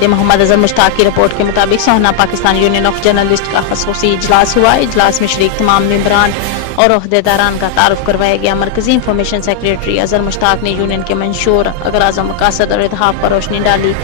कायदे मोहम्मद अजहर मुश्ताक की रिपोर्ट के मुताबिक सोहना पाकिस्तान यूनियन ऑफ जर्नलिस्ट का खसूसी इजलास हुआ। इजलास में शरीक तमाम मेंबरान और ओहदेदारान का तारुफ करवाया गया। मरकजी इंफॉर्मेशन सेक्रेटरी अजहर मुश्ताक ने यूनियन के मंशूर अगराज़ मकासद और अहदाफ पर रोशनी डाली।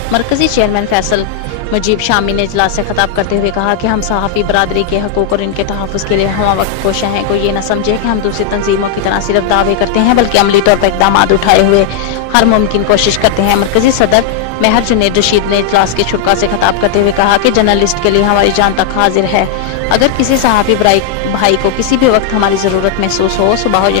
मरकजी चेयरमैन फैसल मुजीब शामी ने इजलास से खिताब करते हुए कहा कि हम सहाफ़ी बरादरी के हकूक़ और इनके तहफ़्फ़ुज़ के लिए हम वक्त कोशिश हैं। कोई ये न समझे कि हम दूसरी तंजीमों की तरह सिर्फ दावे करते हैं, बल्कि अमली तौर पर इक़दाम उठाए हुए हर मुमकिन कोशिश करते हैं। मरकजी सदर महर जुनैद रशीद ने इजलास के शुरा से खिताब करते हुए कहा कि जर्नलिस्ट के लिए हमारी जान तक हाजिर है। अगर किसी सहाफ़ी भाई को किसी भी वक्त हमारी ज़रूरत महसूस हो, सुबह हो या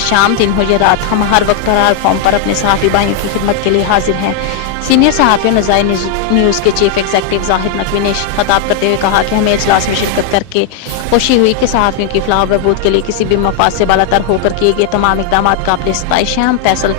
शाम, दिन हो या रात, हम हर वक्त और हर फॉर्म पर अपने सहाफ़ी भाइयों की खिदमत के लिए हाजिर हैं। सीनियर सहाफ़ी और नज़ायर न्यूज़ के चीफ एग्जीक्यूटिव जाहिद नकवी ने खिताब करते हुए कहा कि हमें इजलास में शिरकत करके खुशी हुई कि सहाफ़ियों की फलाह बहबूद के लिए किसी भी मफाद से बालातर होकर किए गए तमाम इक़दाम काबिल सताइश हैं। हम फैसल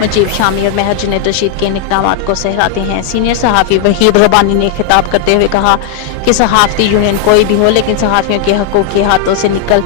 मुजीब शामी और महर जुनैद रशीद के इन इक़दाम को सहराते हैं। सीनियर सहाफ़ी वहीद रबानी ने खिताब करते हुए कहा कि सहाफ़ती यूनियन कोई भी हो, लेकिन सहाफ़ियों के हकूक़ के हाथों से निकल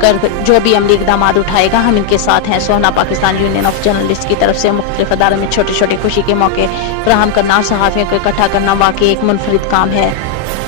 कर जो भी अमली इक़दाम उठाएगा, हम इनके साथ हैं। सोहना पाकिस्तान यूनियन ऑफ जर्नलिस्ट की तरफ से मुख्तलिफ अदारों में छोटे छोटे खुशी के मौके फराहम करना और सहाफ़ियों को इकट्ठा करना वाकई एक मुनफरिद काम है।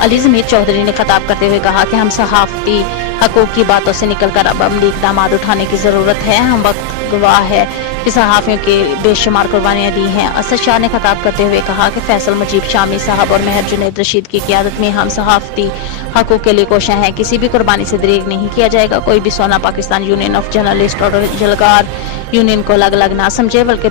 अली ज़मीर चौधरी ने खिताब करते हुए कहा कि हम सहाफ़ती हकूक़ की बातों से निकल कर अब अमली इक़दाम उठाने की ज़रूरत है। हम वक्त गवाह है कि सहाफ़ियों के बेशुमार कुर्बानियाँ दी हैं। असद शाह ने खिताब करते हुए कहा कि फैसल मुजीब शामी साहब और महर जुनैद रशीद की क़ियादत में हम सहाफ़ती हकूक़ के लिए कोशिश हैं। किसी भी कुर्बानी से दरेग नहीं किया जाएगा। कोई भी सोहना पाकिस्तान यूनियन ऑफ जर्नलिस्ट और जलगार यूनियन को अलग अलग ना समझे, बल्कि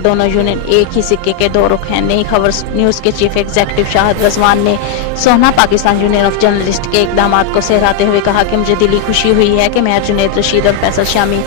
दोनों यूनियन एक ही सिक्के के दो रुख हैं। नई खबर न्यूज़ के चीफ एग्जीक्यूटिव शाहिद रजवान ने सोहना पाकिस्तान यूनियन ऑफ जर्नलिस्ट के इक़दाम को सहराते हुए कहा कि मुझे दिली खुशी हुई है कि महर जुनैद रशीद और फैसल शामी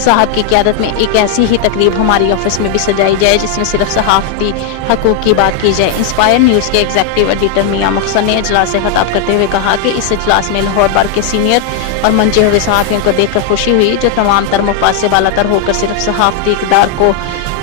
साहब की क़ियादत में एक ऐसी ही तकरीब हमारी ऑफिस में भी सजाई जाए जिसमें सिर्फ सहाफ़ती हकूक़ की बात की जाए। इंस्पायर न्यूज़ के एग्जीक्यूटिव एडिटर मियां मुख्तर ने इजलास से खिताब करते हुए कहा कि इस इजलास में लाहौर भर के सीनियर और मंजे हुए सहाफ़ियों को देखकर खुशी हुई, जो तमाम तर मुफाद से बालातर होकर सिर्फ सहाफ़ती इक़दार को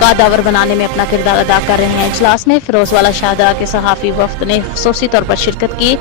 कादावर बनाने में अपना किरदार अदा कर रहे हैं। इजलास में फिरोजवाला शाहदरा के सहाफ़ी वफ्द ने खुसूसी तौर पर शिरकत की।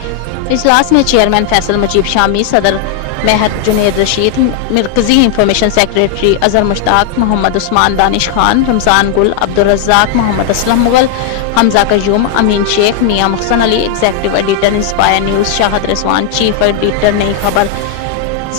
इजलास में चेयरमैन फैसल मुजीब शामी, सदर महर जुनैद रशीद, मरकजी information secretary Azhar Mushtaq, Mohammad Usman Danish Khan, Ramzan Gul, Abdul Razzaq, Mohammad Aslam Mughal, Hamza Qayyum, Amin Sheikh, Mian Mohsin Ali, executive editor inspire news Shahid Rizwan, chief editor Nai Khabar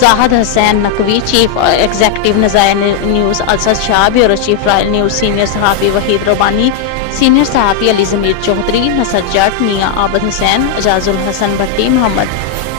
Zahid Hussain Naqvi, chief executive Nazair news Asad Shah, bureau chief royal news senior सहाफ़ी वहीद रबानी, सीनियर सहाफ़ी अली ज़मीर चौधरी, नसर जट, मियां आबद हुसैन, एजाजुल हसन भट्टी, मोहम्मद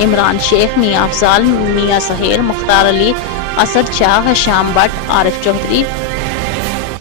इमरान शेख, मियां अफजाल, मियां सहेल, मुख्तार अली, असद शाह, शाम भट्ट, आरिफ चौधरी,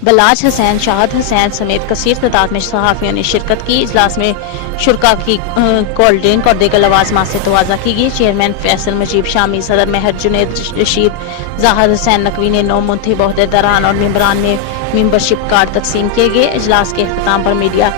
बलाज हुसैन, शाहद हुसैन समेत कसीर तादाद में सहाफ़ियों ने शिरकत की। इजलास में शुरा की कोल्ड ड्रिंक और दीगर लवाज़मात से तवाज़ा की गई। चेयरमैन फैसल मुजीब शामी, सदर महर जुनैद रशीद, जाहिद हुसैन नकवी ने 9 मुंतखब ओहदेदारान और मेंबरान में मेंबरशिप कार्ड तकसीम किए गए। इजलास के अख्ताम पर मीडिया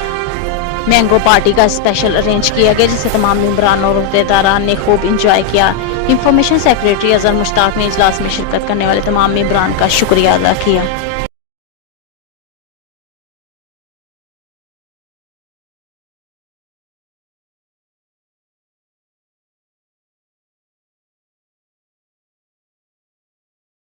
मैंगो पार्टी का स्पेशल अरेंज किया गया, जिसे तमाम मेंबरान और ओहदेदारान ने खूब इंजॉय किया। इंफॉर्मेशन सेक्रेटरी अजहर मुश्ताक ने इजलास में शिरकत करने वाले तमाम मेंबरान का शुक्रिया अदा किया।